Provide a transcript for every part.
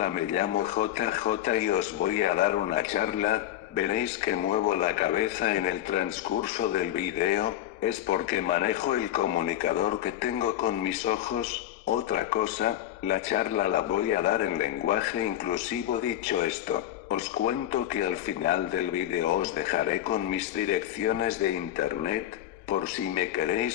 Hola, me llamo JJ y os voy a dar una charla. Veréis que muevo la cabeza en el transcurso del video, es porque manejo el comunicador que tengo con mis ojos. Otra cosa, la charla la voy a dar en lenguaje inclusivo. Dicho esto, os cuento que al final del video os dejaré con mis direcciones de internet, por si me queréis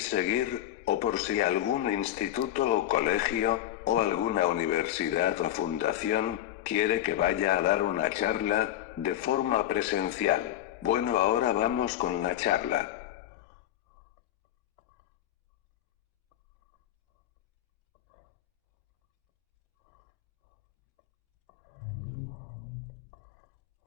seguir, o por si algún instituto o colegio, o alguna universidad o fundación, quiere que vaya a dar una charla, de forma presencial. Bueno, ahora vamos con la charla.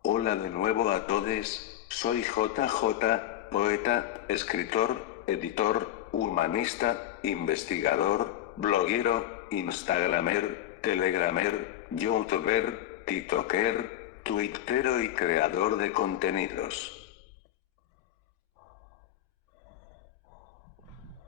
Hola de nuevo a todos, soy JJ, poeta, escritor, editor, humanista, investigador, bloguero, instagramer, telegramer, youtuber, tiktoker, twittero y creador de contenidos.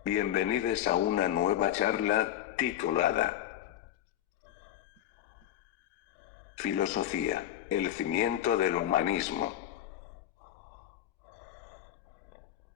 Bienvenidos a una nueva charla, titulada Filosofía, el cimiento del humanismo.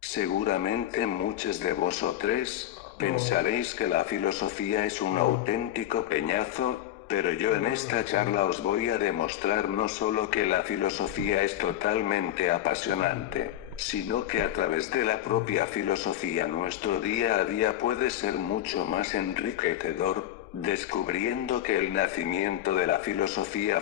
Seguramente muchos de vosotros pensaréis que la filosofía es un auténtico peñazo, pero yo en esta charla os voy a demostrar no solo que la filosofía es totalmente apasionante, sino que a través de la propia filosofía nuestro día a día puede ser mucho más enriquecedor, descubriendo que el nacimiento de la filosofía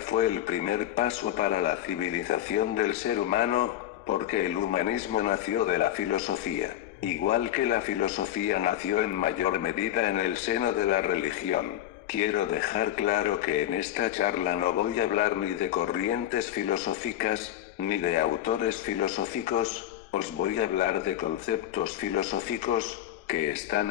fue el primer paso para la civilización del ser humano, porque el humanismo nació de la filosofía, igual que la filosofía nació en mayor medida en el seno de la religión. Quiero dejar claro que en esta charla no voy a hablar ni de corrientes filosóficas, ni de autores filosóficos, os voy a hablar de conceptos filosóficos, que están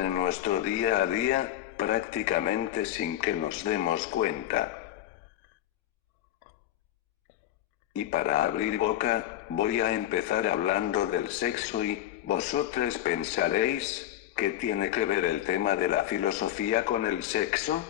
en nuestro día a día, prácticamente sin que nos demos cuenta. Y para abrir boca, voy a empezar hablando del sexo y, vosotros pensaréis, ¿qué tiene que ver el tema de la filosofía con el sexo?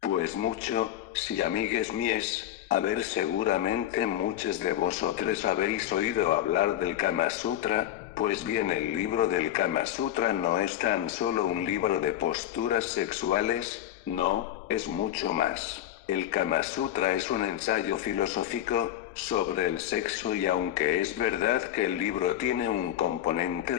Pues mucho, si amigues míes, a ver, seguramente muchos de vosotros habéis oído hablar del Kama Sutra. Pues bien, el libro del Kama Sutra no es tan solo un libro de posturas sexuales, no, es mucho más. El Kama Sutra es un ensayo filosófico sobre el sexo, y aunque es verdad que el libro tiene un componente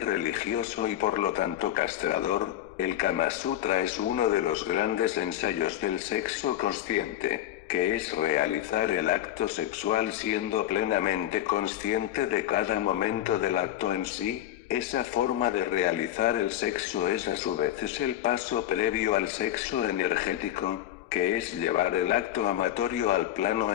religioso y por lo tanto castrador, el Kama Sutra es uno de los grandes ensayos del sexo consciente, que es realizar el acto sexual siendo plenamente consciente de cada momento del acto en sí. Esa forma de realizar el sexo es a su vez el paso previo al sexo energético, que es llevar el acto amatorio al plano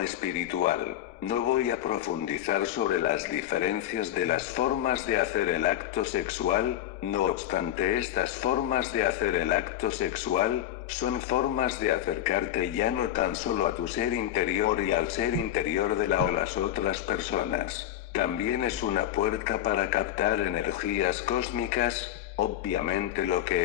espiritual. No voy a profundizar sobre las diferencias de las formas de hacer el acto sexual, no obstante estas formas de hacer el acto sexual, son formas de acercarte ya no tan solo a tu ser interior y al ser interior de la o las otras personas, también es una puerta para captar energías cósmicas. Obviamente lo que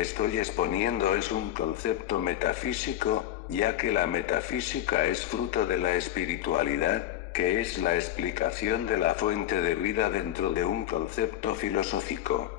estoy exponiendo es un concepto metafísico, ya que la metafísica es fruto de la espiritualidad, que es la explicación de la fuente de vida dentro de un concepto filosófico.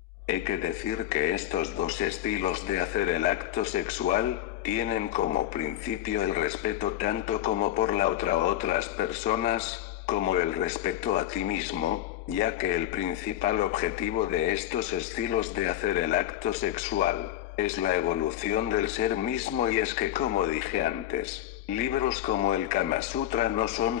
Hay que decir que estos dos estilos de hacer el acto sexual, tienen como principio el respeto tanto como por la otra o otras personas, como el respeto a ti mismo, ya que el principal objetivo de estos estilos de hacer el acto sexual, es la evolución del ser mismo. Y es que, como dije antes, libros como el Kama Sutra no son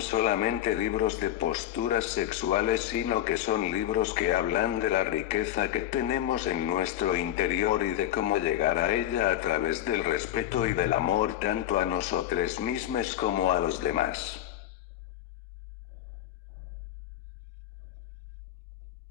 solamente libros de posturas sexuales, sino que son libros que hablan de la riqueza que tenemos en nuestro interior y de cómo llegar a ella a través del respeto y del amor tanto a nosotros mismos como a los demás.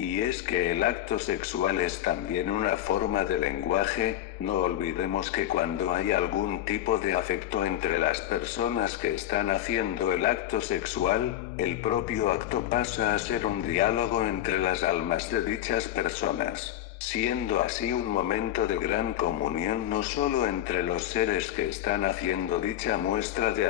Y es que el acto sexual es también una forma de lenguaje. No olvidemos que cuando hay algún tipo de afecto entre las personas que están haciendo el acto sexual, el propio acto pasa a ser un diálogo entre las almas de dichas personas. siendo así un momento de gran comunión no solo entre los seres que están haciendo dicha muestra de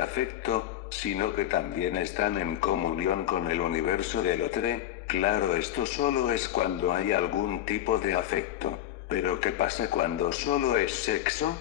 afecto, sino que también están en comunión con el universo del otro. Claro, esto solo es cuando hay algún tipo de afecto. Pero ¿qué pasa cuando solo es sexo?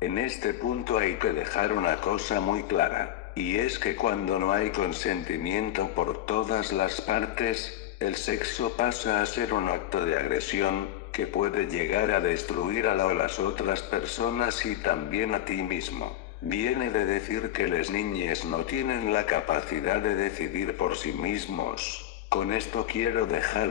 En este punto hay que dejar una cosa muy clara, y es que cuando no hay consentimiento por todas las partes, el sexo pasa a ser un acto de agresión, que puede llegar a destruir a la o las otras personas y también a ti mismo. Viene de decir que las niñas no tienen la capacidad de decidir por sí mismos. Con esto quiero dejar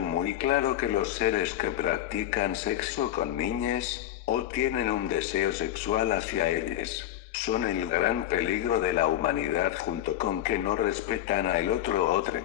muy claro que los seres que practican sexo con niñas, o tienen un deseo sexual hacia ellas, son el gran peligro de la humanidad junto con que no respetan a el otro o otra.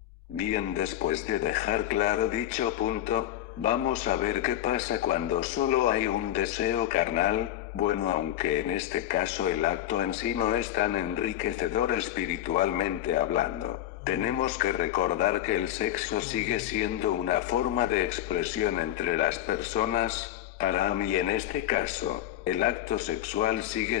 Bien, después de dejar claro dicho punto, vamos a ver qué pasa cuando solo hay un deseo carnal. Bueno, aunque en este caso el acto en sí no es tan enriquecedor espiritualmente hablando. Tenemos que recordar que el sexo sigue siendo una forma de expresión entre las personas. Para mí en este caso, el acto sexual sigue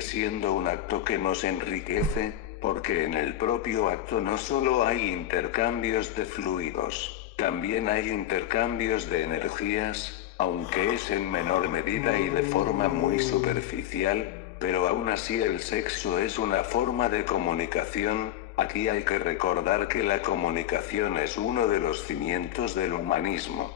siendo un acto que nos enriquece, porque en el propio acto no solo hay intercambios de fluidos, también hay intercambios de energías, aunque es en menor medida y de forma muy superficial, pero aún así el sexo es una forma de comunicación. Aquí hay que recordar que la comunicación es uno de los cimientos del humanismo,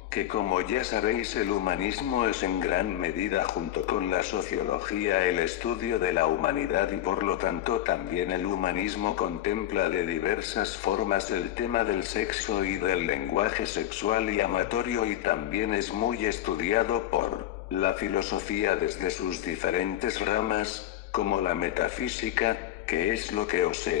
que como ya sabéis el humanismo es en gran medida junto con la sociología el estudio de la humanidad y por lo tanto también el humanismo contempla de diversas formas el tema del sexo y del lenguaje sexual y amatorio y también es muy estudiado por la filosofía desde sus diferentes ramas, como la metafísica, que es lo que os he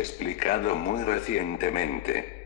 explicado muy recientemente.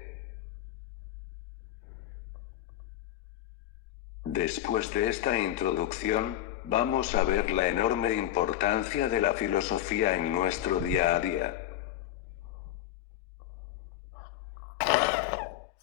Después de esta introducción, vamos a ver la enorme importancia de la filosofía en nuestro día a día.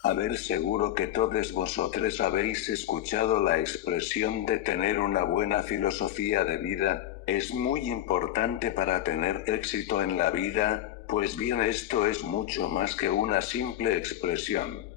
A ver, seguro que todos vosotros habéis escuchado la expresión de tener una buena filosofía de vida. Es muy importante para tener éxito en la vida. Pues bien, esto es mucho más que una simple expresión.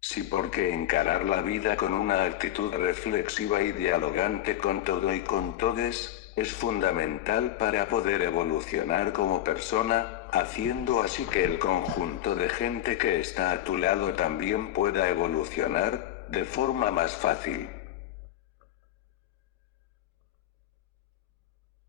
Sí, porque encarar la vida con una actitud reflexiva y dialogante con todo y con todes, es fundamental para poder evolucionar como persona, haciendo así que el conjunto de gente que está a tu lado también pueda evolucionar, de forma más fácil.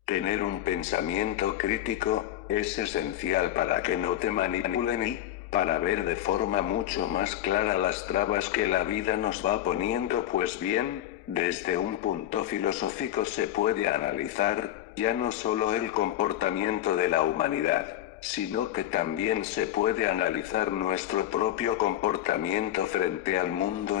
Tener un pensamiento crítico, es esencial para que no te manipulen y, para ver de forma mucho más clara las trabas que la vida nos va poniendo. Pues bien, desde un punto filosófico se puede analizar, ya no solo el comportamiento de la humanidad, sino que también se puede analizar nuestro propio comportamiento frente al mundo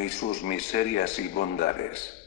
y sus miserias y bondades.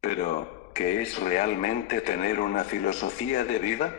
Pero, ¿qué es realmente tener una filosofía de vida?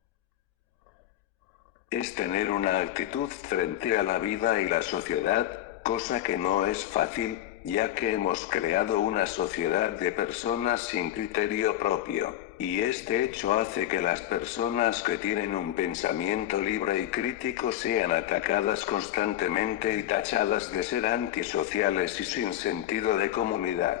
Es tener una actitud frente a la vida y la sociedad, cosa que no es fácil, ya que hemos creado una sociedad de personas sin criterio propio, y este hecho hace que las personas que tienen un pensamiento libre y crítico sean atacadas constantemente y tachadas de ser antisociales y sin sentido de comunidad.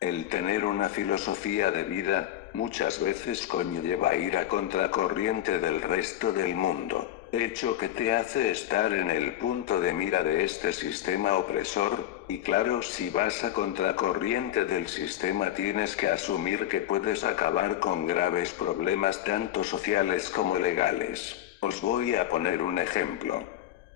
El tener una filosofía de vida, muchas veces conlleva ir a contracorriente del resto del mundo, hecho que te hace estar en el punto de mira de este sistema opresor, y claro, si vas a contracorriente del sistema tienes que asumir que puedes acabar con graves problemas tanto sociales como legales. Os voy a poner un ejemplo.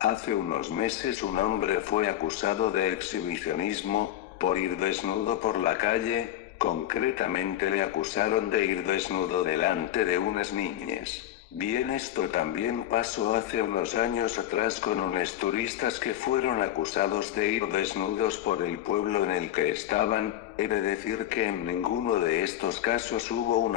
Hace unos meses un hombre fue acusado de exhibicionismo, por ir desnudo por la calle, concretamente le acusaron de ir desnudo delante de unas niñas. Bien, esto también pasó hace unos años atrás con unos turistas que fueron acusados de ir desnudos por el pueblo en el que estaban. He de decir que en ninguno de estos casos hubo un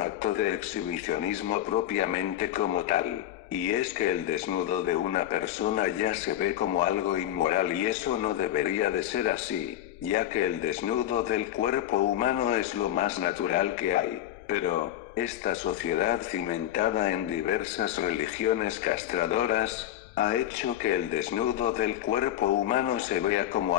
acto de exhibicionismo propiamente como tal. Y es que el desnudo de una persona ya se ve como algo inmoral y eso no debería de ser así, ya que el desnudo del cuerpo humano es lo más natural que hay. Pero, esta sociedad cimentada en diversas religiones castradoras, ha hecho que el desnudo del cuerpo humano se vea como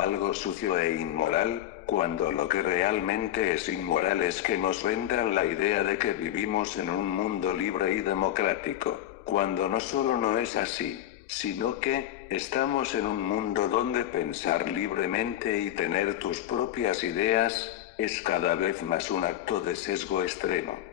algo sucio e inmoral, cuando lo que realmente es inmoral es que nos vendan la idea de que vivimos en un mundo libre y democrático, cuando no solo no es así, sino que, estamos en un mundo donde pensar libremente y tener tus propias ideas, es cada vez más un acto de sesgo extremo.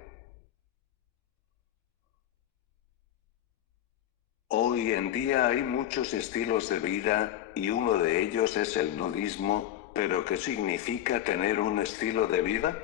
Hoy en día hay muchos estilos de vida, y uno de ellos es el nudismo, pero ¿qué significa tener un estilo de vida?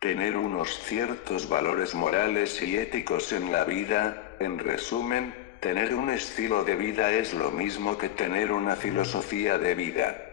Tener unos ciertos valores morales y éticos en la vida. En resumen, tener un estilo de vida es lo mismo que tener una filosofía de vida.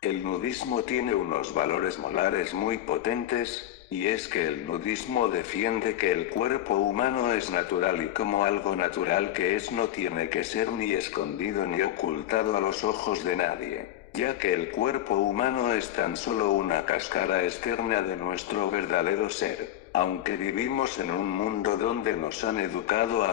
El nudismo tiene unos valores morales muy potentes, y es que el nudismo defiende que el cuerpo humano es natural y como algo natural que es no tiene que ser ni escondido ni ocultado a los ojos de nadie, ya que el cuerpo humano es tan solo una cáscara externa de nuestro verdadero ser, aunque vivimos en un mundo donde nos han educado a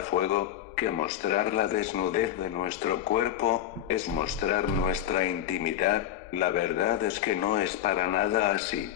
fuego, que mostrar la desnudez de nuestro cuerpo, es mostrar nuestra intimidad. La verdad es que no es para nada así.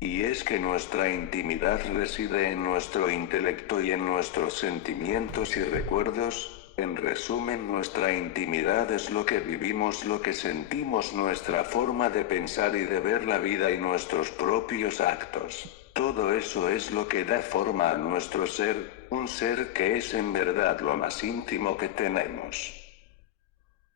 Y es que nuestra intimidad reside en nuestro intelecto y en nuestros sentimientos y recuerdos. En resumen, nuestra intimidad es lo que vivimos, lo que sentimos, nuestra forma de pensar y de ver la vida y nuestros propios actos. Todo eso es lo que da forma a nuestro ser, un ser que es en verdad lo más íntimo que tenemos.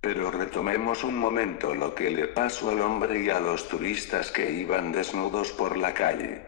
Pero retomemos un momento lo que le pasó al hombre y a los turistas que iban desnudos por la calle.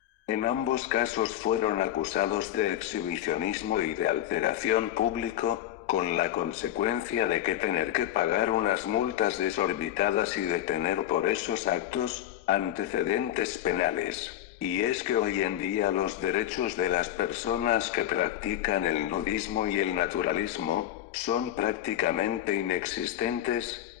En ambos casos fueron acusados de exhibicionismo y de alteración público, con la consecuencia de que tener que pagar unas multas desorbitadas y de tener por esos actos, antecedentes penales. Y es que hoy en día los derechos de las personas que practican el nudismo y el naturalismo, son prácticamente inexistentes.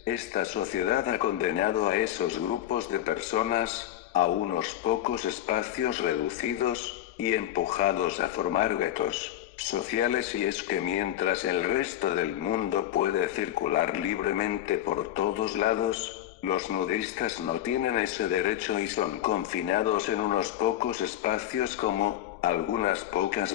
Esta sociedad ha condenado a esos grupos de personas, a unos pocos espacios reducidos, y empujados a formar guetos sociales, y es que mientras el resto del mundo puede circular libremente por todos lados, los nudistas no tienen ese derecho y son confinados en unos pocos espacios como, algunas pocas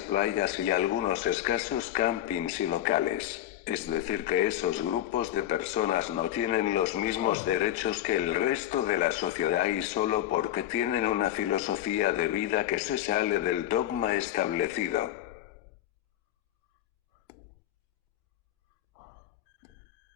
playas y algunos escasos campings y locales. Es decir que esos grupos de personas no tienen los mismos derechos que el resto de la sociedad y solo porque tienen una filosofía de vida que se sale del dogma establecido.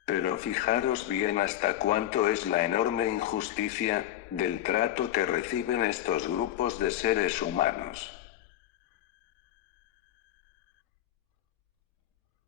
Pero fijaros bien hasta cuánto es la enorme injusticia del trato que reciben estos grupos de seres humanos.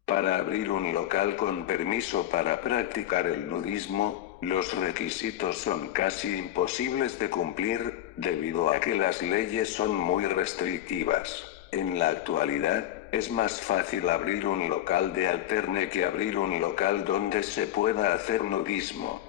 Para abrir un local con permiso para practicar el nudismo, los requisitos son casi imposibles de cumplir, debido a que las leyes son muy restrictivas. En la actualidad, es más fácil abrir un local de alterne que abrir un local donde se pueda hacer nudismo.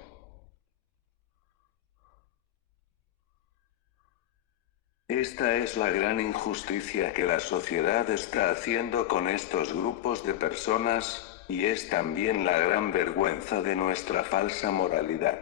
Esta es la gran injusticia que la sociedad está haciendo con estos grupos de personas, y es también la gran vergüenza de nuestra falsa moralidad.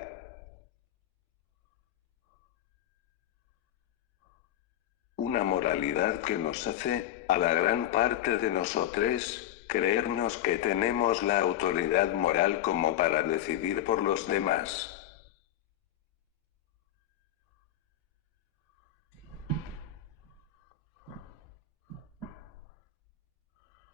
Una moralidad que nos hace, a la gran parte de nosotros, creernos que tenemos la autoridad moral como para decidir por los demás.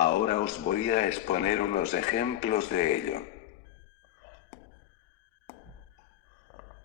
Ahora os voy a exponer unos ejemplos de ello.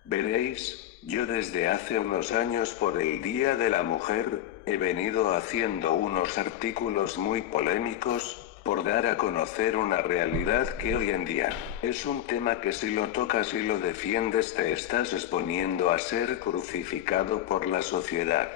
Veréis, yo desde hace unos años por el Día de la Mujer, he venido haciendo unos artículos muy polémicos, por dar a conocer una realidad que hoy en día es un tema que si lo tocas y lo defiendes te estás exponiendo a ser crucificado por la sociedad.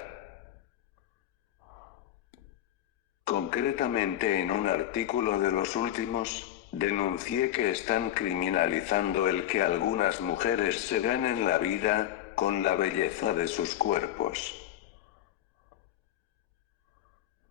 Concretamente en un artículo de los últimos, denuncié que están criminalizando el que algunas mujeres se ganen la vida con la belleza de sus cuerpos.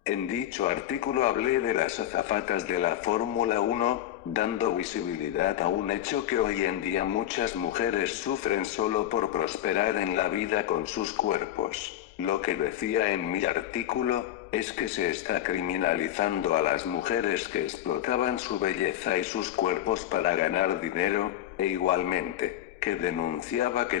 En dicho artículo hablé de las azafatas de la Fórmula 1, dando visibilidad a un hecho que hoy en día muchas mujeres sufren solo por prosperar en la vida con sus cuerpos. Lo que decía en mi artículo, es que se está criminalizando a las mujeres que explotaban su belleza y sus cuerpos para ganar dinero, e igualmente, que denunciaba que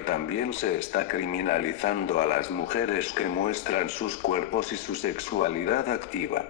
también se está criminalizando a las mujeres que muestran sus cuerpos y su sexualidad activa.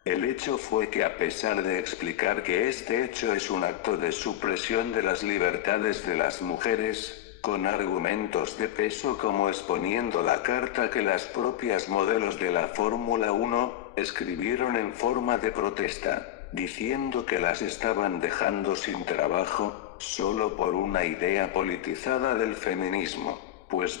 El hecho fue que a pesar de explicar que este hecho es un acto de supresión de las libertades de las mujeres, con argumentos de peso como exponiendo la carta que las propias modelos de la Fórmula 1 escribieron en forma de protesta, diciendo que las estaban dejando sin trabajo, solo por una idea politizada del feminismo. Pues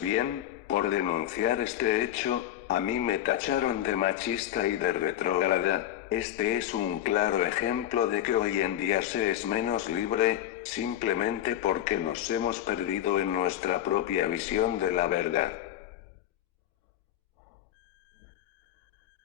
bien, por denunciar este hecho, a mí me tacharon de machista y de retrógrada. Este es un claro ejemplo de que hoy en día se es menos libre, simplemente porque nos hemos perdido en nuestra propia visión de la verdad.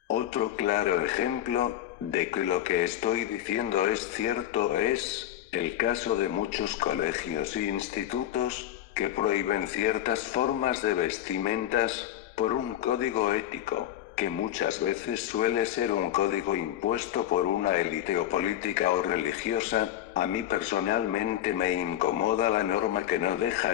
Otro claro ejemplo de que lo que estoy diciendo es cierto es el caso de muchos colegios e institutos que prohíben ciertas formas de vestimentas por un código ético, que muchas veces suele ser un código impuesto por una élite o política o religiosa. A mí personalmente me incomoda la norma que no deja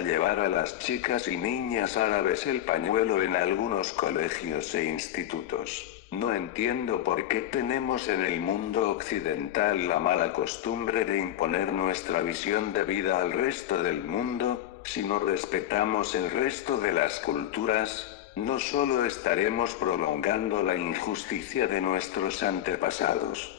llevar a las chicas y niñas árabes el pañuelo en algunos colegios e institutos. No entiendo por qué tenemos en el mundo occidental la mala costumbre de imponer nuestra visión de vida al resto del mundo. Si no respetamos el resto de las culturas, no solo estaremos prolongando la injusticia de nuestros antepasados,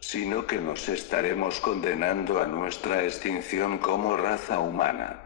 sino que nos estaremos condenando a nuestra extinción como raza humana.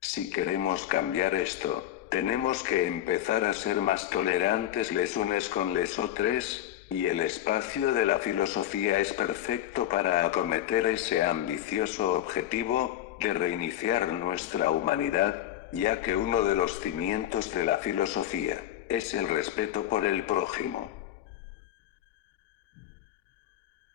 Si queremos cambiar esto, tenemos que empezar a ser más tolerantes les unes con les otres, y el espacio de la filosofía es perfecto para acometer ese ambicioso objetivo, de reiniciar nuestra humanidad, ya que uno de los cimientos de la filosofía es el respeto por el prójimo.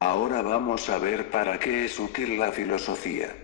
Ahora vamos a ver para qué es útil la filosofía.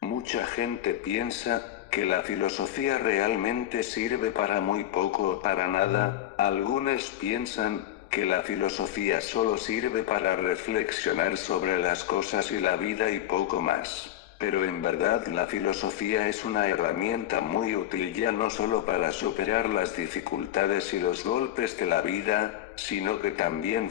Mucha gente piensa que la filosofía realmente sirve para muy poco o para nada. Algunos piensan que la filosofía solo sirve para reflexionar sobre las cosas y la vida y poco más. Pero en verdad la filosofía es una herramienta muy útil ya no solo para superar las dificultades y los golpes de la vida, sino que también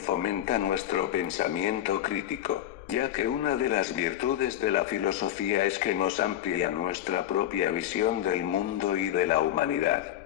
fomenta nuestro pensamiento crítico, ya que una de las virtudes de la filosofía es que nos amplía nuestra propia visión del mundo y de la humanidad.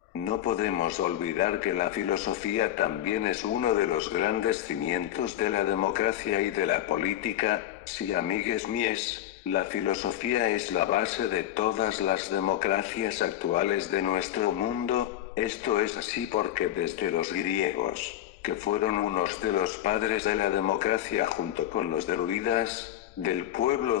No podemos olvidar que la filosofía también es uno de los grandes cimientos de la democracia y de la política. Sí, amigues míes, la filosofía es la base de todas las democracias actuales de nuestro mundo. Esto es así porque desde los griegos, que fueron unos de los padres de la democracia junto con los druidas, del pueblo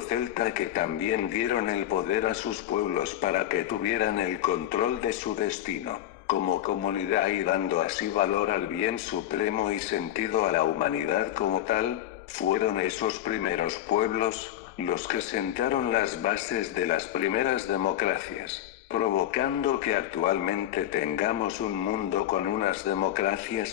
celta que también dieron el poder a sus pueblos para que tuvieran el control de su destino, como comunidad y dando así valor al bien supremo y sentido a la humanidad como tal, fueron esos primeros pueblos, los que sentaron las bases de las primeras democracias, provocando que actualmente tengamos un mundo con unas democracias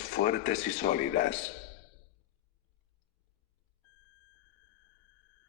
fuertes y sólidas.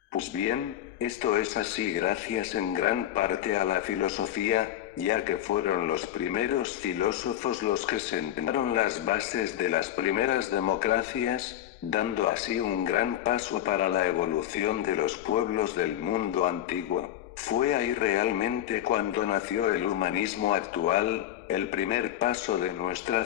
Pues bien, esto es así gracias en gran parte a la filosofía, ya que fueron los primeros filósofos los que sentaron las bases de las primeras democracias, dando así un gran paso para la evolución de los pueblos del mundo antiguo. Fue ahí realmente cuando nació el humanismo actual, el primer paso de nuestra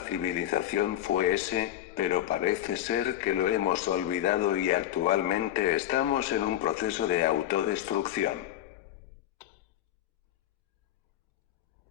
civilización fue ese, pero parece ser que lo hemos olvidado y actualmente estamos en un proceso de autodestrucción.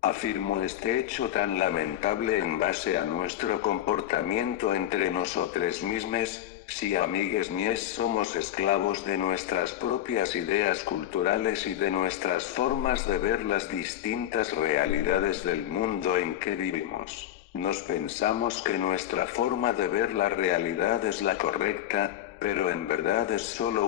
Afirmo este hecho tan lamentable en base a nuestro comportamiento entre nosotros mismos, si amigues míes somos esclavos de nuestras propias ideas culturales y de nuestras formas de ver las distintas realidades del mundo en que vivimos. Nos pensamos que nuestra forma de ver la realidad es la correcta, pero en verdad es solo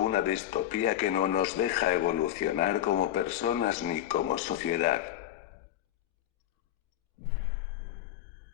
una distopía que no nos deja evolucionar como personas ni como sociedad.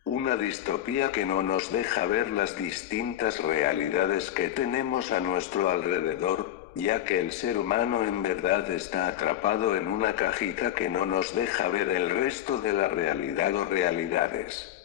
Una distopía que no nos deja ver las distintas realidades que tenemos a nuestro alrededor, ya que el ser humano en verdad está atrapado en una cajita que no nos deja ver el resto de la realidad o realidades.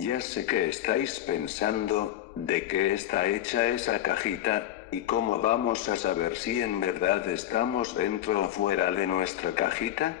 Ya sé que estáis pensando, ¿de qué está hecha esa cajita? ¿Y cómo vamos a saber si en verdad estamos dentro o fuera de nuestra cajita?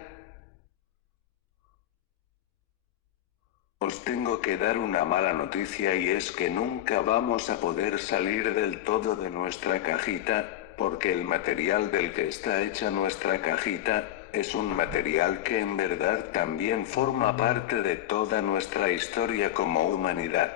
Os tengo que dar una mala noticia y es que nunca vamos a poder salir del todo de nuestra cajita, porque el material del que está hecha nuestra cajita, es un material que en verdad también forma parte de toda nuestra historia como humanidad.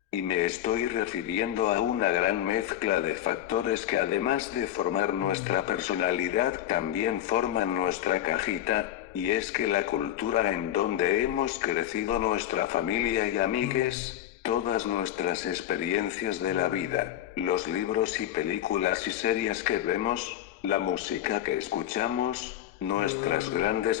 Y me estoy refiriendo a una gran mezcla de factores que además de formar nuestra personalidad también forman nuestra cajita, y es que la cultura en donde hemos crecido, nuestra familia y amigues, todas nuestras experiencias de la vida, los libros y películas y series que vemos, la música que escuchamos, nuestras grandes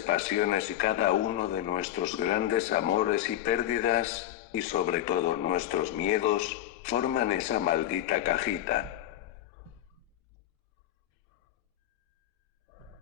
pasiones y cada uno de nuestros grandes amores y pérdidas, y sobre todo nuestros miedos, forman esa maldita cajita.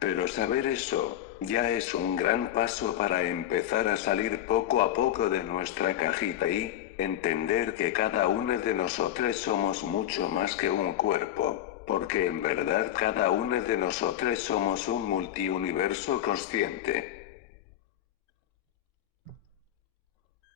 Pero saber eso, ya es un gran paso para empezar a salir poco a poco de nuestra cajita y entender que cada uno de nosotros somos mucho más que un cuerpo, porque en verdad cada uno de nosotros somos un multiuniverso consciente.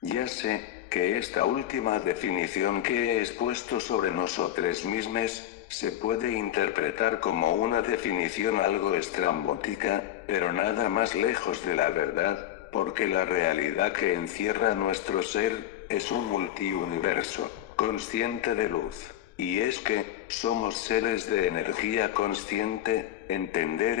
Ya sé, que esta última definición que he expuesto sobre nosotros mismos, se puede interpretar como una definición algo estrambótica, pero nada más lejos de la verdad, porque la realidad que encierra nuestro ser, es un multiuniverso, consciente de luz. Y es que, somos seres de energía consciente, entender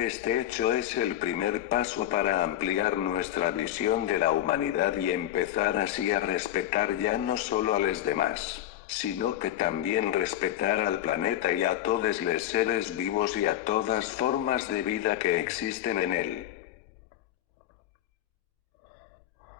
este hecho es el primer paso para ampliar nuestra visión de la humanidad y empezar así a respetar ya no solo a los demás, sino que también respetar al planeta y a todos los seres vivos y a todas formas de vida que existen en él.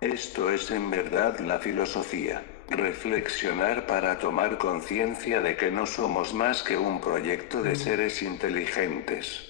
Esto es en verdad la filosofía. Reflexionar para tomar conciencia de que no somos más que un proyecto de seres inteligentes.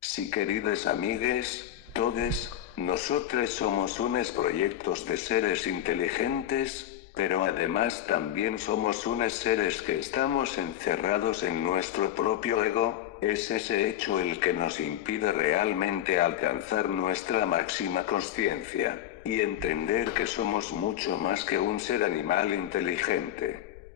Sí, queridos amigues, todes, nosotros somos unos proyectos de seres inteligentes, pero además también somos unos seres que estamos encerrados en nuestro propio ego. Es ese hecho el que nos impide realmente alcanzar nuestra máxima consciencia, y entender que somos mucho más que un ser animal inteligente.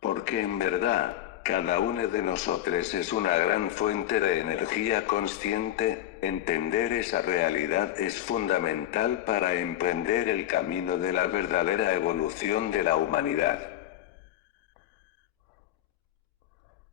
Porque en verdad, cada uno de nosotros es una gran fuente de energía consciente, entender esa realidad es fundamental para emprender el camino de la verdadera evolución de la humanidad.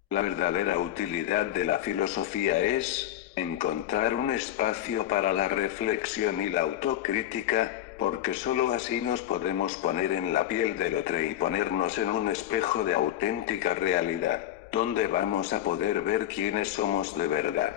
La verdadera utilidad de la filosofía es encontrar un espacio para la reflexión y la autocrítica, porque sólo así nos podemos poner en la piel del otro y ponernos en un espejo de auténtica realidad, donde vamos a poder ver quiénes somos de verdad.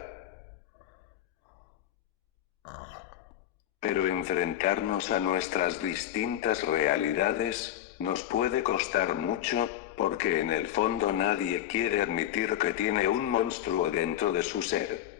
Pero enfrentarnos a nuestras distintas realidades nos puede costar mucho, porque en el fondo nadie quiere admitir que tiene un monstruo dentro de su ser.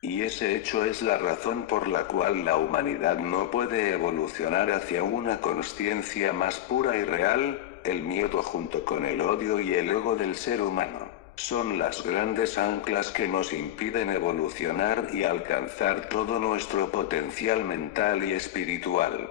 Y ese hecho es la razón por la cual la humanidad no puede evolucionar hacia una consciencia más pura y real. El miedo junto con el odio y el ego del ser humano son las grandes anclas que nos impiden evolucionar y alcanzar todo nuestro potencial mental y espiritual.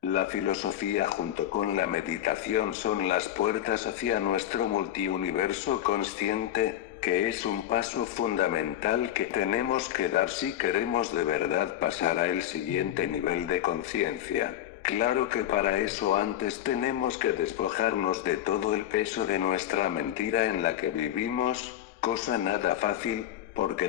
La filosofía junto con la meditación son las puertas hacia nuestro multiuniverso consciente, que es un paso fundamental que tenemos que dar si queremos de verdad pasar a el siguiente nivel de conciencia. Claro que para eso antes tenemos que despojarnos de todo el peso de nuestra mentira en la que vivimos, cosa nada fácil, porque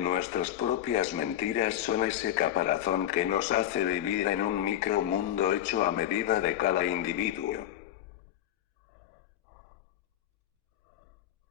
nuestras propias mentiras son ese caparazón que nos hace vivir en un micromundo hecho a medida de cada individuo.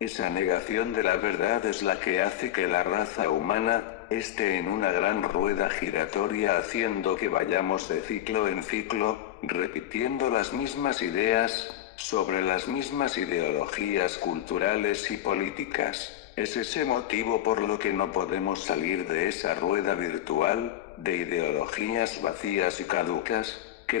Esa negación de la verdad es la que hace que la raza humana esté en una gran rueda giratoria haciendo que vayamos de ciclo en ciclo, repitiendo las mismas ideas, sobre las mismas ideologías culturales y políticas. Es ese motivo por lo que no podemos salir de esa rueda virtual, de ideologías vacías y caducas, que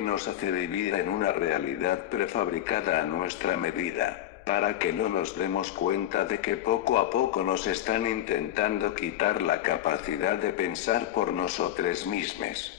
nos hace vivir en una realidad prefabricada a nuestra medida, para que no nos demos cuenta de que poco a poco nos están intentando quitar la capacidad de pensar por nosotros mismos.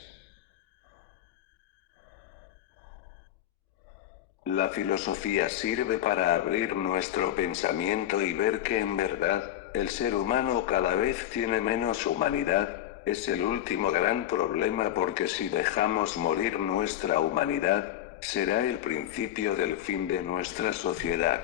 La filosofía sirve para abrir nuestro pensamiento y ver que en verdad, el ser humano cada vez tiene menos humanidad. Es el último gran problema porque si dejamos morir nuestra humanidad, será el principio del fin de nuestra sociedad.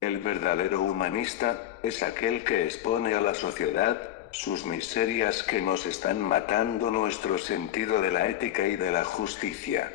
El verdadero humanista es aquel que expone a la sociedad sus miserias que nos están matando nuestro sentido de la ética y de la justicia.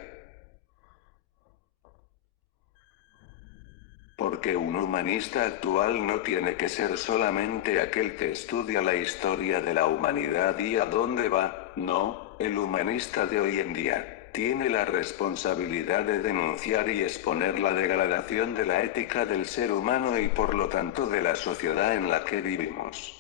Porque un humanista actual no tiene que ser solamente aquel que estudia la historia de la humanidad y a dónde va, no, el humanista de hoy en día tiene la responsabilidad de denunciar y exponer la degradación de la ética del ser humano y por lo tanto de la sociedad en la que vivimos.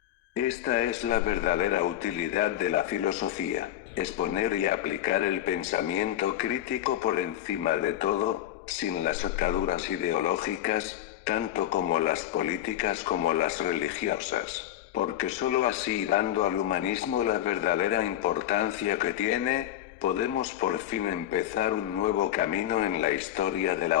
Esta es la verdadera utilidad de la filosofía, exponer y aplicar el pensamiento crítico por encima de todo, sin las ataduras ideológicas, tanto como las políticas como las religiosas, porque sólo así dando al humanismo la verdadera importancia que tiene, podemos por fin empezar un nuevo camino en la historia de la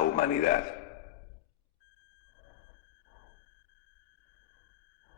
humanidad.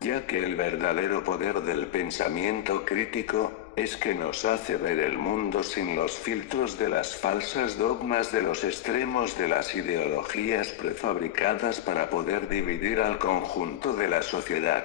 Ya que el verdadero poder del pensamiento crítico es que nos hace ver el mundo sin los filtros de las falsas dogmas de los extremos de las ideologías prefabricadas para poder dividir al conjunto de la sociedad.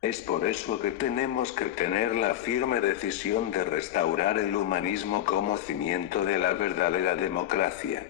Es por eso que tenemos que tener la firme decisión de restaurar el humanismo como cimiento de la verdadera democracia.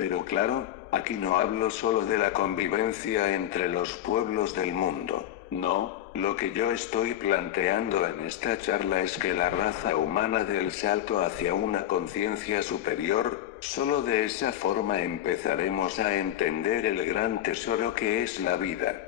Pero claro, aquí no hablo solo de la convivencia entre los pueblos del mundo. No, lo que yo estoy planteando en esta charla es que la raza humana dé el salto hacia una conciencia superior, solo de esa forma empezaremos a entender el gran tesoro que es la vida.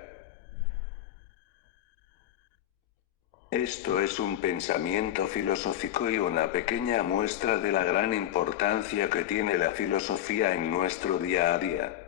Esto es un pensamiento filosófico y una pequeña muestra de la gran importancia que tiene la filosofía en nuestro día a día.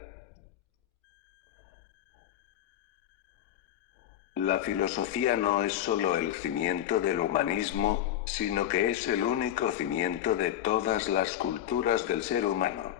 La filosofía no es solo el cimiento del humanismo, sino que es el único cimiento de todas las culturas del ser humano.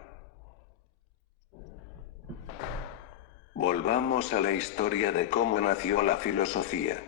Volvamos a la historia de cómo nació la filosofía.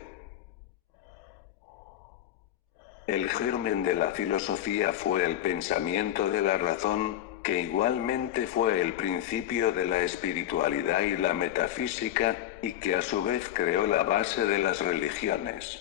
El germen de la filosofía fue el pensamiento de la razón, que igualmente fue el principio de la espiritualidad y la metafísica, y que a su vez creó la base de las religiones.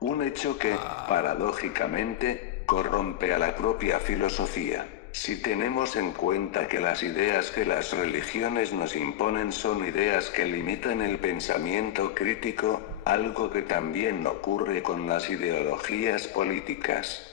Un hecho que, paradójicamente, corrompe a la propia filosofía. Si tenemos en cuenta que las ideas que las religiones nos imponen son ideas que limitan el pensamiento crítico, algo que también ocurre con las ideologías políticas.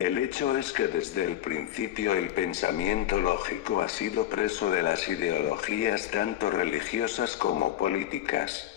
El hecho es que desde el principio el pensamiento lógico ha sido preso de las ideologías tanto religiosas como políticas.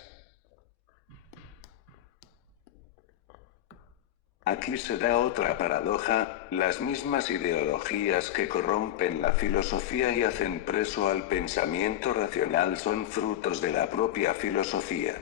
Aquí se da otra paradoja, las mismas ideologías que corrompen la filosofía y hacen preso al pensamiento racional son frutos de la propia filosofía.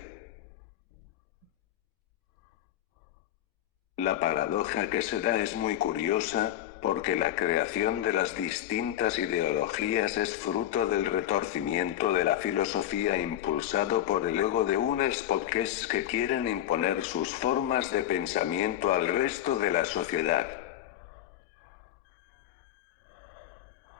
La paradoja que se da es muy curiosa, porque la creación de las distintas ideologías es fruto del retorcimiento de la filosofía impulsado por el ego de unos pocos que quieren imponer sus formas de pensamiento al resto de la sociedad.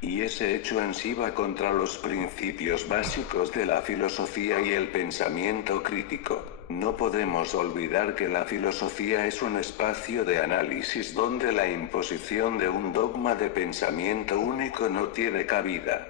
Y ese hecho en sí va contra los principios básicos de la filosofía y el pensamiento crítico. No podemos olvidar que la filosofía es un espacio de análisis donde la imposición de un dogma de pensamiento único no tiene cabida.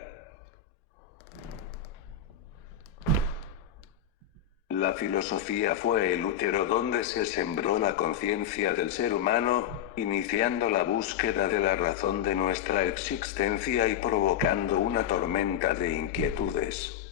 La filosofía fue el útero donde se sembró la conciencia del ser humano, iniciando la búsqueda de la razón de nuestra existencia y provocando una tormenta de inquietudes.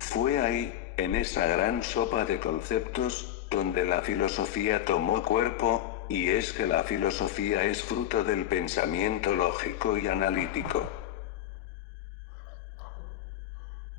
Fue ahí, en esa gran sopa de conceptos, donde la filosofía tomó cuerpo, y es que la filosofía es fruto del pensamiento lógico y analítico.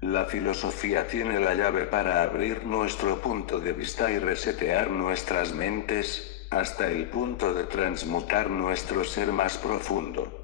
La filosofía tiene la llave para abrir nuestro punto de vista y resetear nuestras mentes, hasta el punto de transmutar nuestro ser más profundo.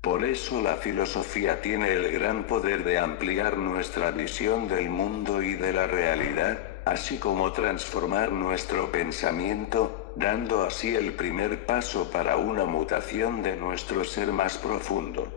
Por eso la filosofía tiene el gran poder de ampliar nuestra visión del mundo y de la realidad, así como transformar nuestro pensamiento, dando así el primer paso para una mutación de nuestro ser más profundo.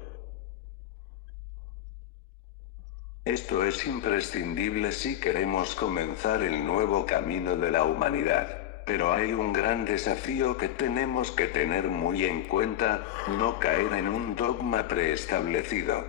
Esto es imprescindible si queremos comenzar el nuevo camino de la humanidad. Pero hay un gran desafío que tenemos que tener muy en cuenta, no caer en un dogma preestablecido.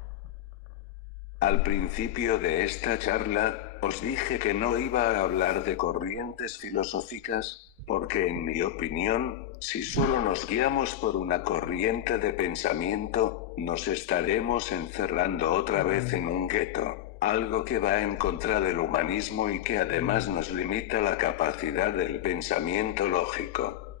Al principio de esta charla, os dije que no iba a hablar de corrientes filosóficas, porque en mi opinión, si solo nos guiamos por una corriente de pensamiento, nos estaremos encerrando otra vez en un gueto, algo que va en contra del humanismo y que además nos limita la capacidad del pensamiento lógico.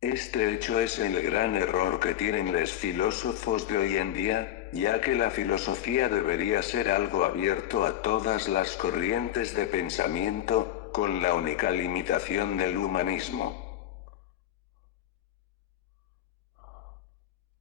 Este hecho es el gran error que tienen los filósofos de hoy en día, ya que la filosofía debería ser algo abierto a todas las corrientes de pensamiento, con la única limitación del humanismo.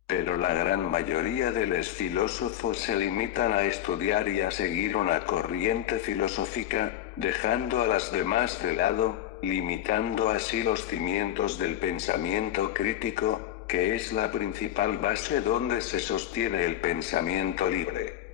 Pero la gran mayoría de los filósofos se limitan a estudiar y a seguir una corriente filosófica, dejando a las demás de lado, limitando así los cimientos del pensamiento crítico, que es la principal base donde se sostiene el pensamiento libre.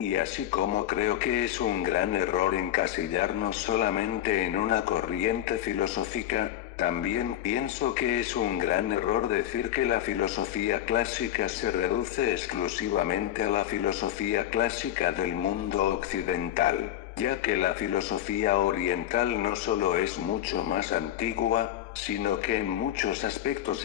Y así como creo que es un gran error encasillarnos solamente en una corriente filosófica, también pienso que es un gran error decir que la filosofía clásica se reduce exclusivamente a la filosofía clásica del mundo occidental, ya que la filosofía oriental no solo es mucho más antigua, sino que en muchos aspectos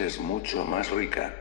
es mucho más rica.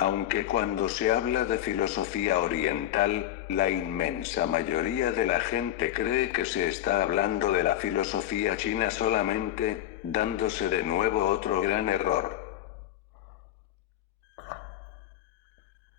Aunque cuando se habla de filosofía oriental, la inmensa mayoría de la gente cree que se está hablando de la filosofía china solamente, dándose de nuevo otro gran error.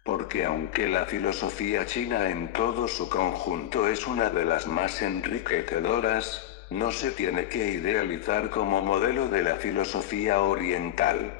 Porque aunque la filosofía china en todo su conjunto es una de las más enriquecedoras, no se tiene que idealizar como modelo de la filosofía oriental.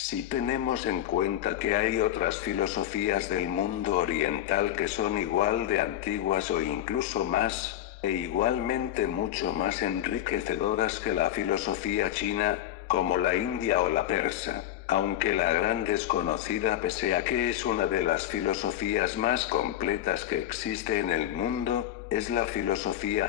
Si tenemos en cuenta que hay otras filosofías del mundo oriental que son igual de antiguas o incluso más, e igualmente mucho más enriquecedoras que la filosofía china, como la india o la persa, aunque la gran desconocida pese a que es una de las filosofías más completas que existe en el mundo, es la filosofía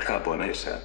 japonesa.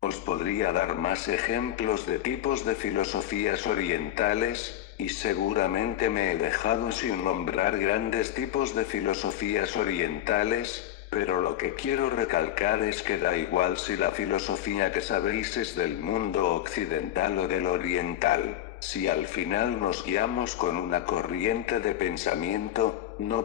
Os podría dar más ejemplos de tipos de filosofías orientales, y seguramente me he dejado sin nombrar grandes tipos de filosofías orientales, pero lo que quiero recalcar es que da igual si la filosofía que sabéis es del mundo occidental o del oriental. Si al final nos guiamos con una corriente de pensamiento, no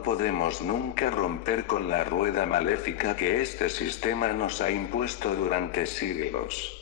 podemos nunca romper con la rueda maléfica que este sistema nos ha impuesto durante siglos.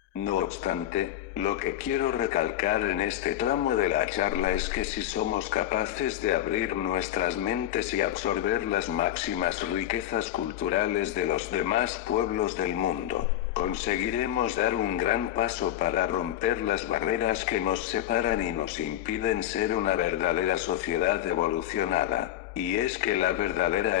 No obstante, lo que quiero recalcar en este tramo de la charla es que si somos capaces de abrir nuestras mentes y absorber las máximas riquezas culturales de los demás pueblos del mundo, conseguiremos dar un gran paso para romper las barreras que nos separan y nos impiden ser una verdadera sociedad evolucionada. Y es que la verdadera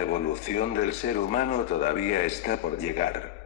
evolución del ser humano todavía está por llegar.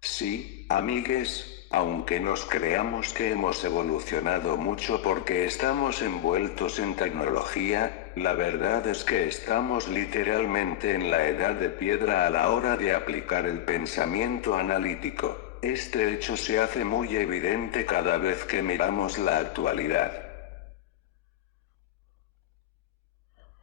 Sí, amigues, aunque nos creamos que hemos evolucionado mucho porque estamos envueltos en tecnología, la verdad es que estamos literalmente en la edad de piedra a la hora de aplicar el pensamiento analítico. Este hecho se hace muy evidente cada vez que miramos la actualidad.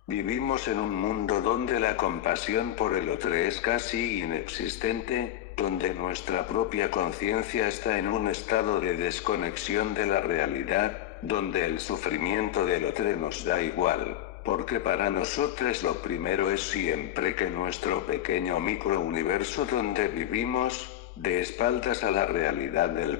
Vivimos en un mundo donde la compasión por el otro es casi inexistente, donde nuestra propia conciencia está en un estado de desconexión de la realidad, donde el sufrimiento del otro nos da igual, porque para nosotros lo primero es siempre que nuestro pequeño microuniverso donde vivimos, de espaldas a la realidad del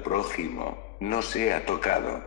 prójimo, no sea tocado.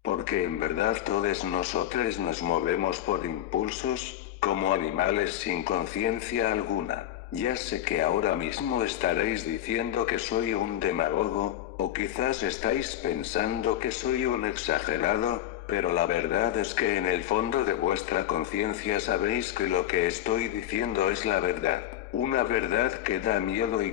Porque en verdad todos nosotros nos movemos por impulsos, como animales sin conciencia alguna. Ya sé que ahora mismo estaréis diciendo que soy un demagogo, o quizás estáis pensando que soy un exagerado, pero la verdad es que en el fondo de vuestra conciencia sabéis que lo que estoy diciendo es la verdad. Una verdad que da miedo y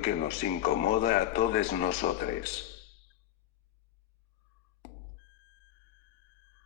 que nos incomoda a todos nosotros.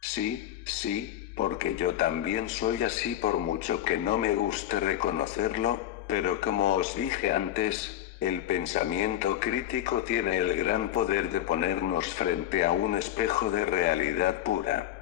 Sí, sí, porque yo también soy así por mucho que no me guste reconocerlo, pero como os dije antes, el pensamiento crítico tiene el gran poder de ponernos frente a un espejo de realidad pura.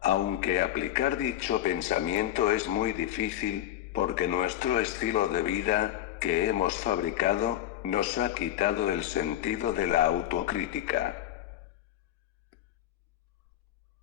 Aunque aplicar dicho pensamiento es muy difícil, porque nuestro estilo de vida, que hemos fabricado, nos ha quitado el sentido de la autocrítica.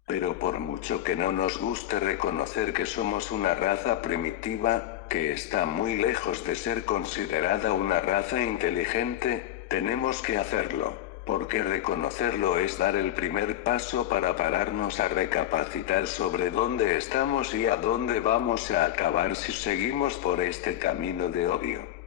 Pero por mucho que no nos guste reconocer que somos una raza primitiva, que está muy lejos de ser considerada una raza inteligente, tenemos que hacerlo, porque reconocerlo es dar el primer paso para pararnos a recapacitar sobre dónde estamos y a dónde vamos a acabar si seguimos por este camino de odio.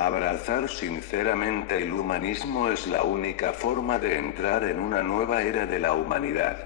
Abrazar sinceramente el humanismo es la única forma de entrar en una nueva era de la humanidad.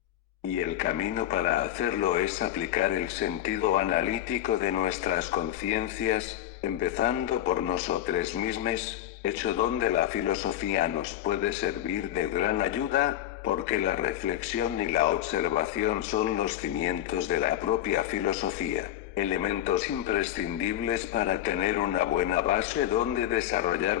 Y el camino para hacerlo es aplicar el sentido analítico de nuestras conciencias, empezando por nosotros mismos, hecho donde la filosofía nos puede servir de gran ayuda, porque la reflexión y la observación son los cimientos de la propia filosofía, elementos imprescindibles para tener una buena base donde desarrollar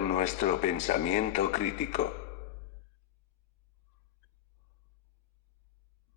nuestro pensamiento crítico.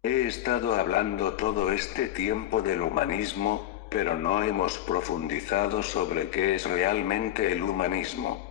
He estado hablando todo este tiempo del humanismo, pero no hemos profundizado sobre qué es realmente el humanismo.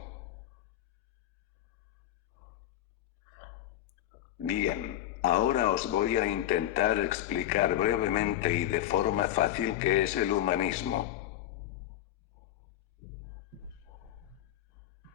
Bien, ahora os voy a intentar explicar brevemente y de forma fácil qué es el humanismo.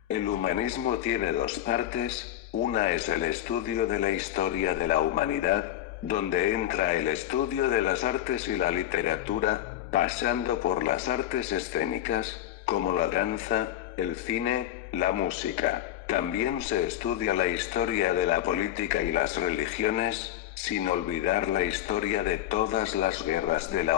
El humanismo tiene dos partes, una es el estudio de la historia de la humanidad, donde entra el estudio de las artes y la literatura, pasando por las artes escénicas, como la danza, el cine, la música. También se estudia la historia de la política y las religiones, sin olvidar la historia de todas las guerras de la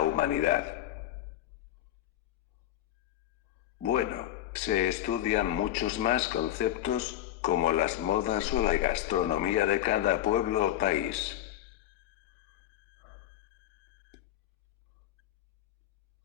humanidad. Bueno, se estudian muchos más conceptos, como las modas o la gastronomía de cada pueblo o país.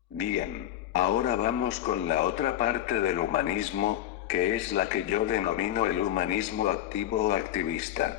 Bien, ahora vamos con la otra parte del humanismo, que es la que yo denomino el humanismo activo o activista.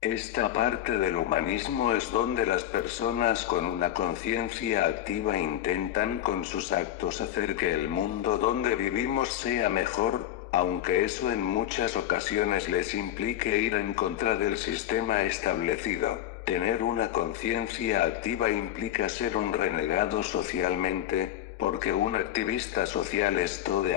Esta parte del humanismo es donde las personas con una conciencia activa intentan con sus actos hacer que el mundo donde vivimos sea mejor, aunque eso en muchas ocasiones les implique ir en contra del sistema establecido. Tener una conciencia activa implica ser un renegado socialmente, porque un activista social es todo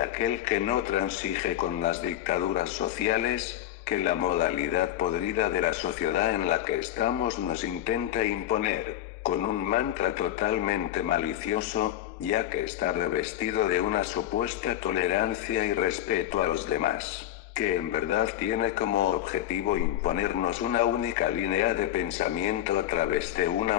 aquel que no transige con las dictaduras sociales, que la modalidad podrida de la sociedad en la que estamos nos intenta imponer, con un mantra totalmente malicioso, ya que está revestido de una supuesta tolerancia y respeto a los demás, que en verdad tiene como objetivo imponernos una única línea de pensamiento a través de una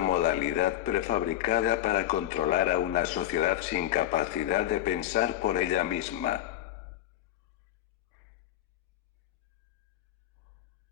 modalidad prefabricada para controlar a una sociedad sin capacidad de pensar por ella misma.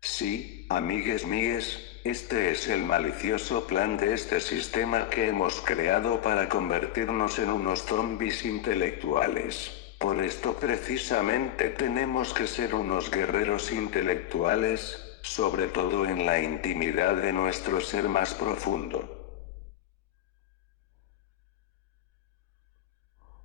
Sí, amigues míes, este es el malicioso plan de este sistema que hemos creado para convertirnos en unos zombis intelectuales. Por esto precisamente tenemos que ser unos guerreros intelectuales, sobre todo en la intimidad de nuestro ser más profundo.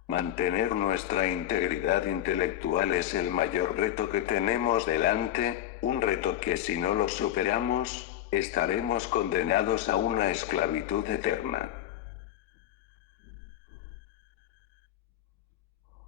Mantener nuestra integridad intelectual es el mayor reto que tenemos delante, un reto que si no lo superamos, estaremos condenados a una esclavitud eterna.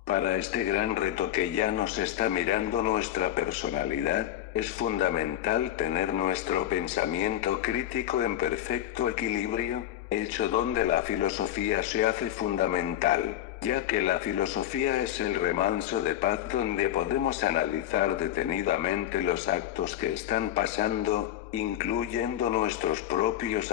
Para este gran reto que ya nos está mirando nuestra personalidad, es fundamental tener nuestro pensamiento crítico en perfecto equilibrio, hecho donde la filosofía se hace fundamental, ya que la filosofía es el remanso de paz donde podemos analizar detenidamente los actos que están pasando, incluyendo nuestros propios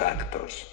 actos.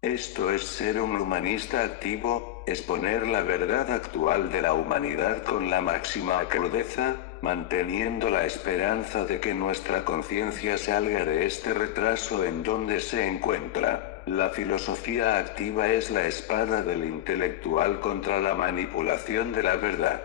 Esto es ser un humanista activo, exponer la verdad actual de la humanidad con la máxima crudeza, manteniendo la esperanza de que nuestra conciencia salga de este retraso en donde se encuentra. La filosofía activa es la espada del intelectual contra la manipulación de la verdad.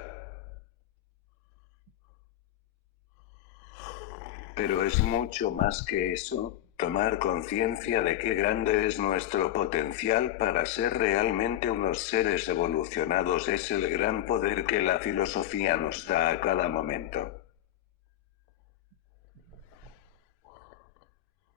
Pero es mucho más que eso, tomar conciencia de qué grande es nuestro potencial para ser realmente unos seres evolucionados es el gran poder que la filosofía nos da a cada momento.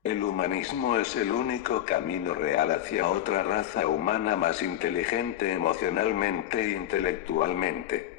El humanismo es el único camino real hacia otra raza humana más inteligente emocionalmente e intelectualmente.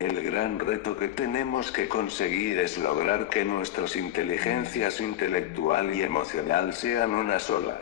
El gran reto que tenemos que conseguir es lograr que nuestras inteligencias intelectual y emocional sean una sola.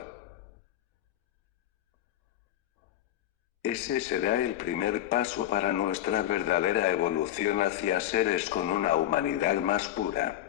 Ese será el primer paso para nuestra verdadera evolución hacia seres con una humanidad más pura.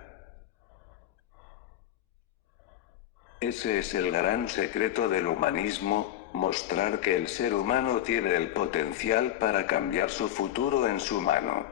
Ese es el gran secreto del humanismo, mostrar que el ser humano tiene el potencial para cambiar su futuro en su mano.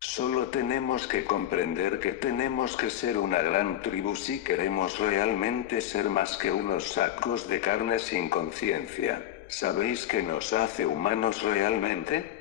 Solo tenemos que comprender que tenemos que ser una gran tribu si queremos realmente ser más que unos sacos de carne sin conciencia. ¿Sabéis qué nos hace humanos realmente?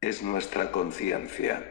Es nuestra conciencia.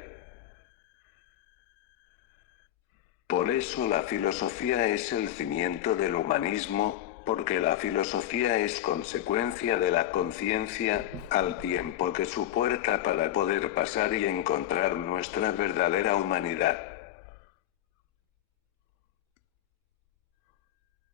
Por eso la filosofía es el cimiento del humanismo, porque la filosofía es consecuencia de la conciencia, al tiempo que su puerta para poder pasar y encontrar nuestra verdadera humanidad.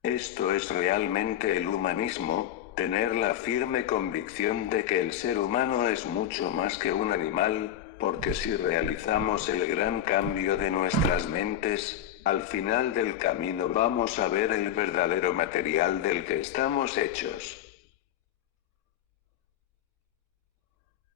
Esto es realmente el humanismo, tener la firme convicción de que el ser humano es mucho más que un animal, porque si realizamos el gran cambio de nuestras mentes, al final del camino vamos a ver el verdadero material del que estamos hechos.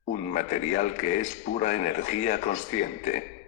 Un material que es pura energía consciente.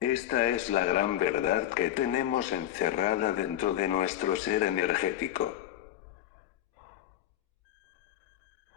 Esta es la gran verdad que tenemos encerrada dentro de nuestro ser energético.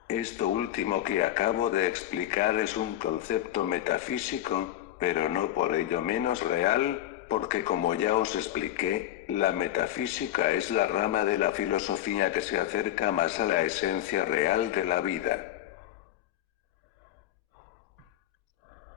Esto último que acabo de explicar es un concepto metafísico, pero no por ello menos real, porque como ya os expliqué, la metafísica es la rama de la filosofía que se acerca más a la esencia real de la vida.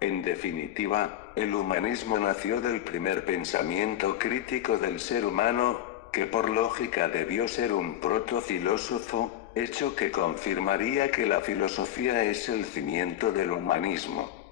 En definitiva, el humanismo nació del primer pensamiento crítico del ser humano, que por lógica debió ser un protofilósofo, hecho que confirmaría que la filosofía es el cimiento del humanismo.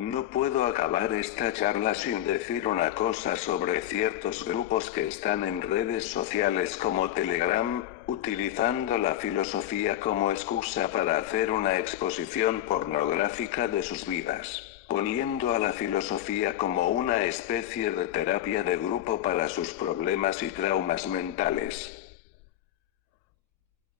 No puedo acabar esta charla sin decir una cosa sobre ciertos grupos que están en redes sociales como Telegram, utilizando la filosofía como excusa para hacer una exposición pornográfica de sus vidas, poniendo a la filosofía como una especie de terapia de grupo para sus problemas y traumas mentales.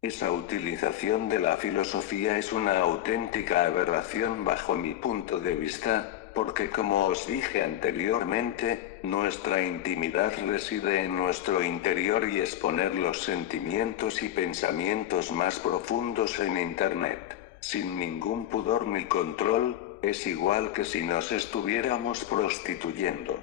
Esa utilización de la filosofía es una auténtica aberración bajo mi punto de vista, porque como os dije anteriormente, nuestra intimidad reside en nuestro interior y exponer los sentimientos y pensamientos más profundos en Internet, sin ningún pudor ni control, es igual que si nos estuviéramos prostituyendo.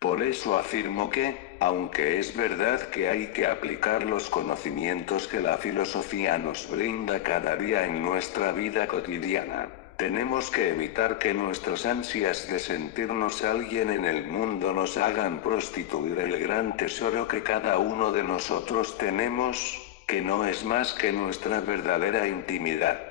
Por eso afirmo que, aunque es verdad que hay que aplicar los conocimientos que la filosofía nos brinda cada día en nuestra vida cotidiana, tenemos que evitar que nuestras ansias de sentirnos alguien en el mundo nos hagan prostituir el gran tesoro que cada uno de nosotros tenemos, que no es más que nuestra verdadera intimidad.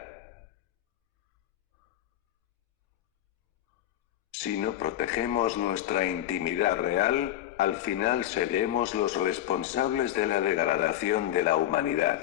Si no protegemos nuestra intimidad real, al final seremos los responsables de la degradación de la humanidad.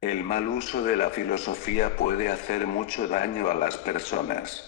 El mal uso de la filosofía puede hacer mucho daño a las personas.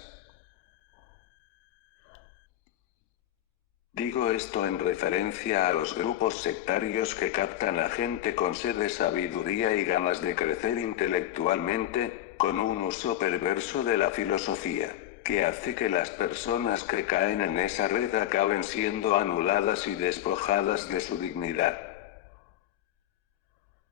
Digo esto en referencia a los grupos sectarios que captan a gente con sed de sabiduría y ganas de crecer intelectualmente, con un uso perverso de la filosofía, que hace que las personas que caen en esa red acaben siendo anuladas y despojadas de su dignidad.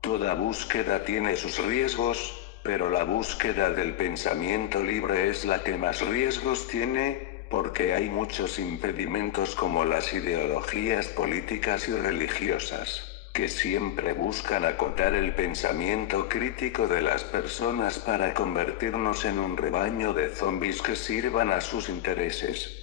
Toda búsqueda tiene sus riesgos, pero la búsqueda del pensamiento libre es la que más riesgos tiene, porque hay muchos impedimentos como las ideologías políticas y religiosas, que siempre buscan acotar el pensamiento crítico de las personas para convertirnos en un rebaño de zombis que sirvan a sus intereses.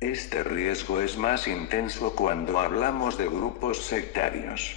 Este riesgo es más intenso cuando hablamos de grupos sectarios.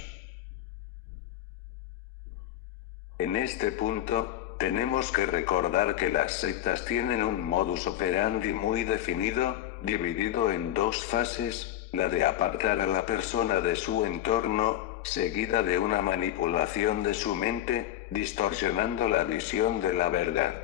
En este punto, tenemos que recordar que las sectas tienen un modus operandi muy definido, dividido en dos fases, la de apartar a la persona de su entorno, seguida de una manipulación de su mente, distorsionando la visión de la verdad.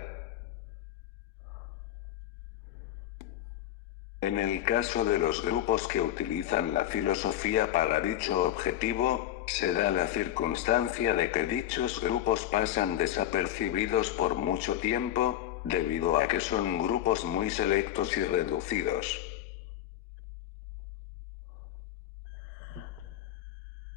En el caso de los grupos que utilizan la filosofía para dicho objetivo, se da la circunstancia de que dichos grupos pasan desapercibidos por mucho tiempo, debido a que son grupos muy selectos y reducidos.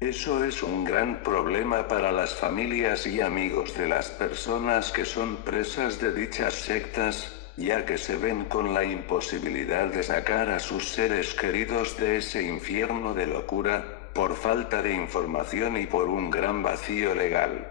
Eso es un gran problema para las familias y amigos de las personas que son presas de dichas sectas, ya que se ven con la imposibilidad de sacar a sus seres queridos de ese infierno de locura, por falta de información y por un gran vacío legal.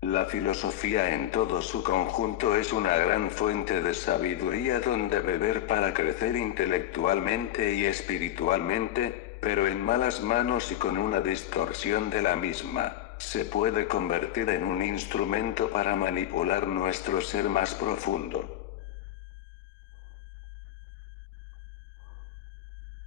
La filosofía en todo su conjunto es una gran fuente de sabiduría donde beber para crecer intelectualmente y espiritualmente, pero en malas manos y con una distorsión de la misma, se puede convertir en un instrumento para manipular nuestro ser más profundo.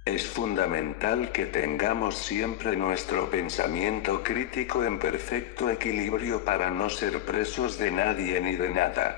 Es fundamental que tengamos siempre nuestro pensamiento crítico en perfecto equilibrio para no ser presos de nadie ni de nada.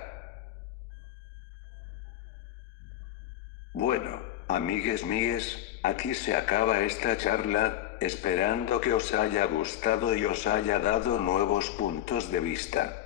Bueno, amigues míes, aquí se acaba esta charla, esperando que os haya gustado y os haya dado nuevos puntos de vista.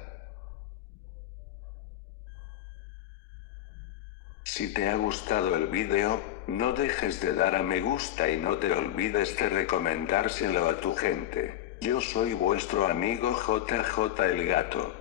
Si te ha gustado el vídeo, no dejes de dar a me gusta y no te olvides de recomendárselo a tu gente. Yo soy vuestro amigo JJ el Gato.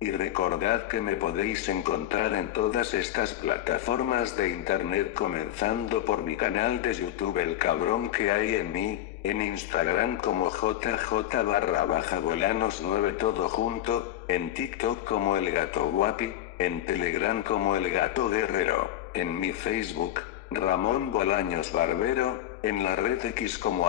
Y recordad que me podéis encontrar en todas estas plataformas de internet comenzando por mi canal de YouTube El Cabrón que hay en mí, en Instagram como JJ_Bolanos9 todo junto, en TikTok como El Gato Guapi, en Telegram como El Gato Guerrero, en mi Facebook, Ramón Bolaños Barbero, en la red X como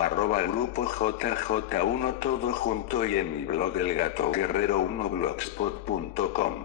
@grupo JJ1 todo junto y en mi blog elgatoguerrero1blogspot.com.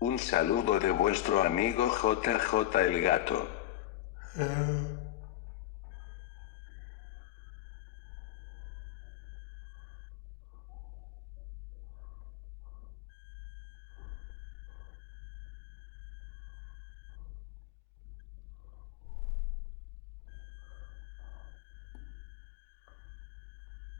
Un saludo de vuestro amigo JJ el Gato.